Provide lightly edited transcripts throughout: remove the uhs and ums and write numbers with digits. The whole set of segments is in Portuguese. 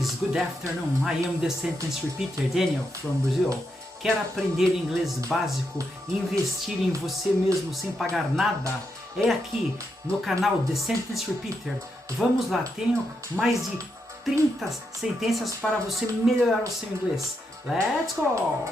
guys, good afternoon. I am the sentence repeater, Daniel, from Brazil. Quer aprender inglês básico e investir em você mesmo sem pagar nada? É aqui no canal The Sentence Repeater. Vamos lá, tenho mais de 30 sentenças para você melhorar o seu inglês. Let's go!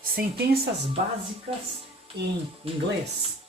Sentenças básicas em inglês.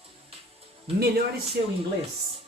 Melhore seu inglês.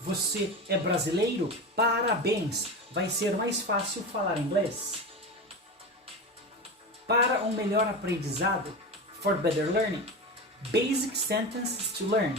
Você é brasileiro? Parabéns! Vai ser mais fácil falar inglês. Para um melhor aprendizado, for better learning, basic sentences to learn.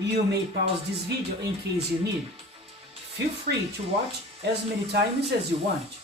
You may pause this video in case you need. Feel free to watch as many times as you want.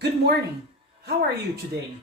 Good morning. How are you today?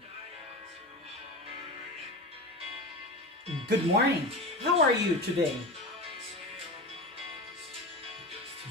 Good morning. How are you today?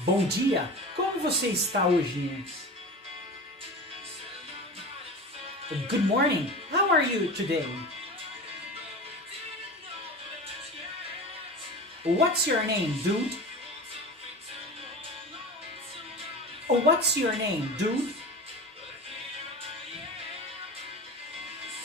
Bom dia. Como você está hoje? Good morning. How are you today? What's your name, dude? What's your name, dude?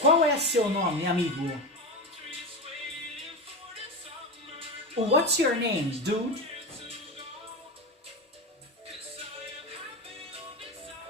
Qual é seu nome, amigo? What's your name, dude?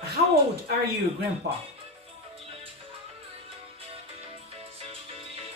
How old are you, Grandpa?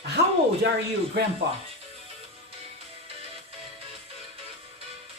How old are you, Grandpa?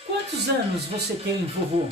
Quantos anos você tem, vovô?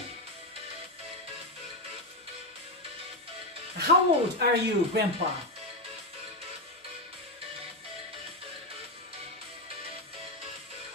How old are you, Grandpa?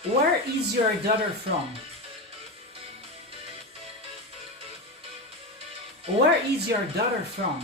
Where is your daughter from? Where is your daughter from?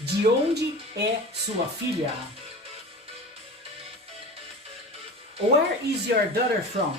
De onde é sua filha? Where is your daughter from?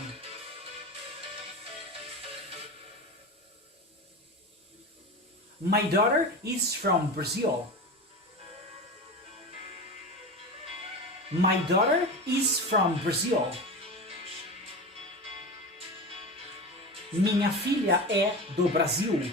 My daughter is from Brazil. My daughter is from Brazil. Minha filha é do Brasil.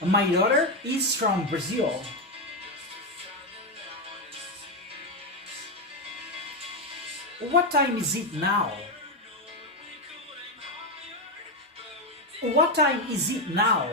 My daughter is from Brazil. What time is it now? What time is it now?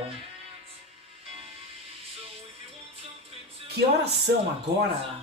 Que horas são agora?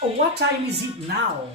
What time is it now?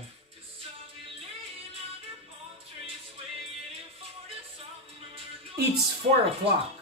It's 4 o'clock.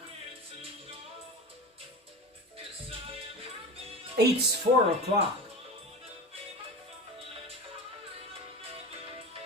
It's 4 o'clock.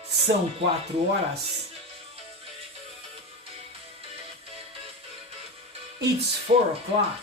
São 4 horas. It's 4 o'clock.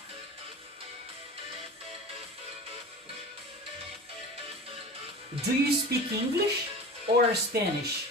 Do you speak English or Spanish?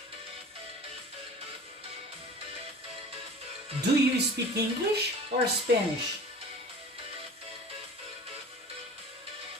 Do you speak English or Spanish?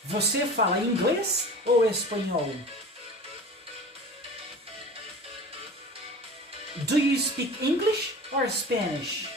Você fala inglês ou espanhol? Do you speak English or Spanish?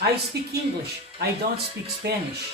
I speak English. I don't speak Spanish.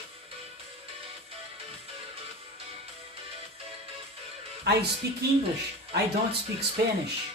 I speak English. I don't speak Spanish.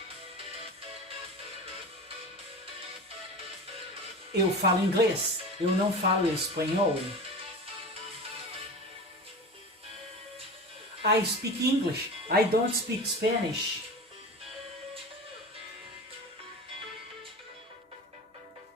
Eu falo inglês. Eu não falo espanhol. I speak English. I don't speak Spanish.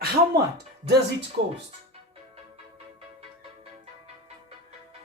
How much does it cost?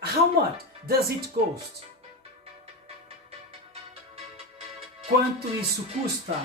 How much does it cost? Quanto isso custa?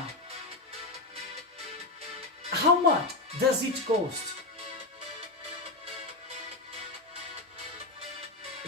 How much does it cost?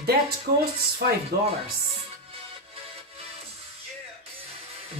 That costs $5.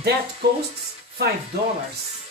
That costs $5.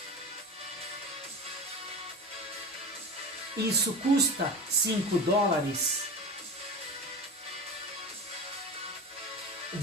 Isso custa $5.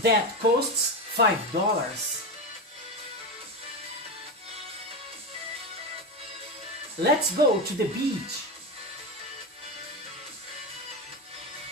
That costs $5. Let's go to the beach.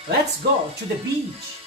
Let's go to the beach.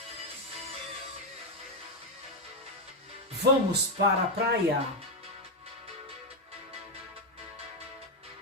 Vamos para a praia.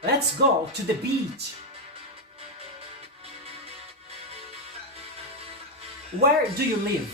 Let's go to the beach. Where do you live?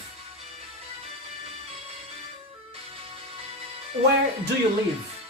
Where do you live?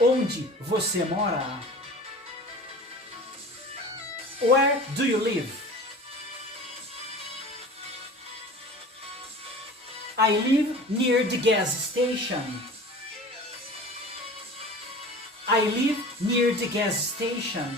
Onde você mora? Where do you live? I live near the gas station. I live near the gas station.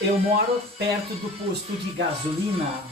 Eu moro perto do posto de gasolina.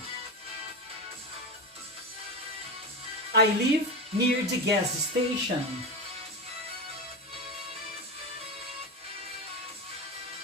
I live near the gas station.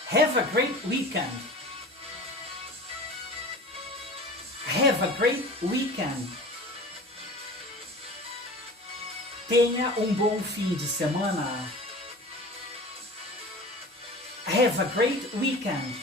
Have a great weekend. Have a great weekend. Tenha bom fim de semana. Have a great weekend.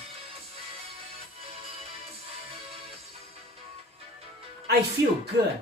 I feel good.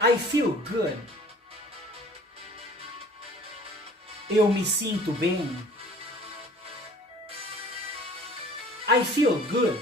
I feel good. Eu me sinto bem. I feel good.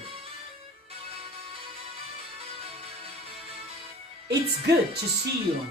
It's good to see you.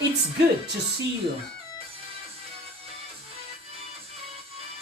It's good to see you.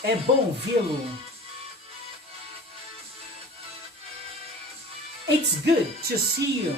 É bom vê-lo. It's good to see you.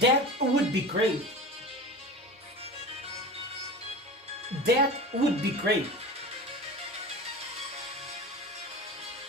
That would be great. That would be great.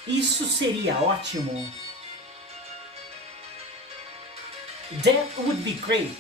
Isso seria ótimo. That would be great.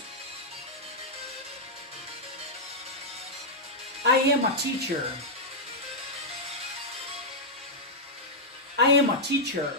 I am a teacher. I am a teacher.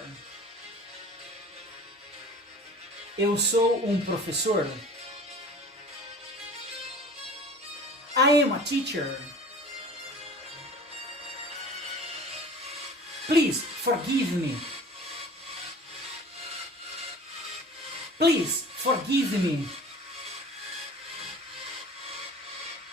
Eu sou professor. I am a teacher. Please forgive me. Please forgive me.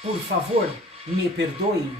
Por favor, me perdoe.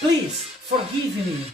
Please forgive me.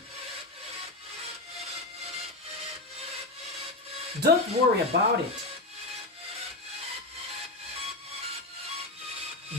Don't worry about it.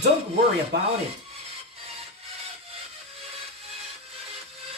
Don't worry about it.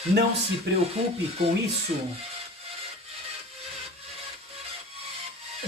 Não se preocupe com isso.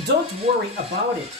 Don't worry about it.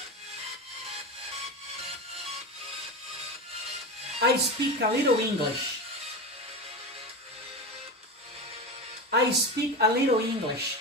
I speak a little English. I speak a little English.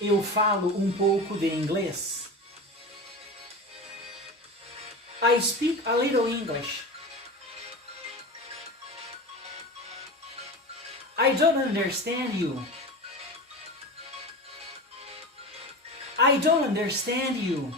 Eu falo pouco de inglês. I speak a little English. I don't understand you. I don't understand you.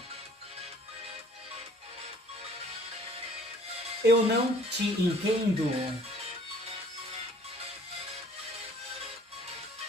Eu não te entendo.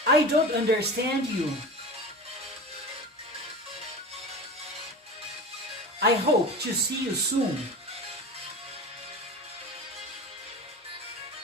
I don't understand you. I hope to see you soon.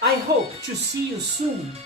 I hope to see you soon.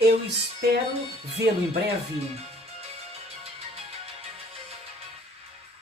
Eu espero vê-lo em breve.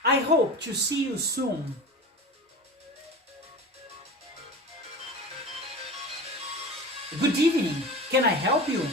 I hope to see you soon. Good evening. Can I help you?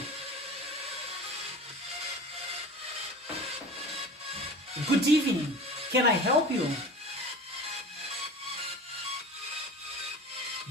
Good evening. Can I help you?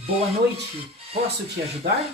Boa noite, posso te ajudar?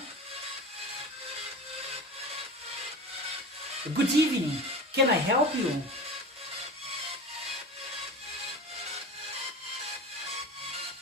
Good evening, can I help you?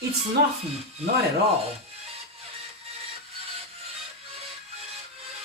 It's nothing, not at all.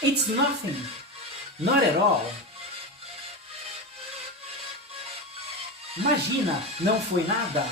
It's nothing, not at all. Imagina, não foi nada.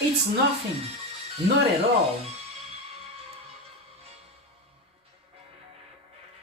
It's nothing, not at all.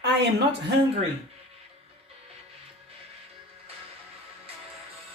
I am not hungry.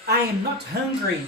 I am not hungry.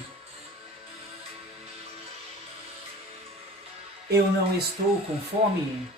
Eu não estou com fome.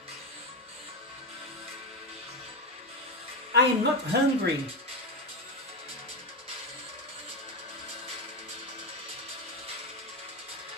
I am not hungry.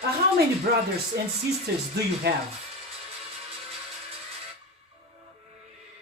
How many brothers and sisters do you have?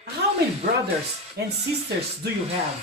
How many brothers and sisters do you have?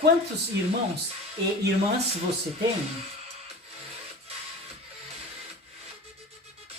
Quantos irmãos e irmãs você tem?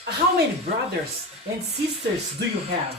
How many brothers and sisters do you have?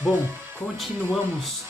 Bom, continuamos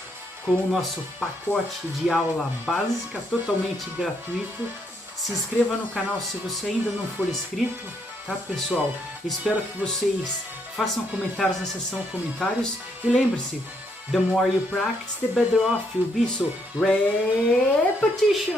com o nosso pacote de aula básica, totalmente gratuito. Se inscreva no canal se você ainda não for inscrito, tá, pessoal? Espero que vocês façam comentários na seção comentários. E lembre-se, the more you practice, the better off you'll be. So, repetition!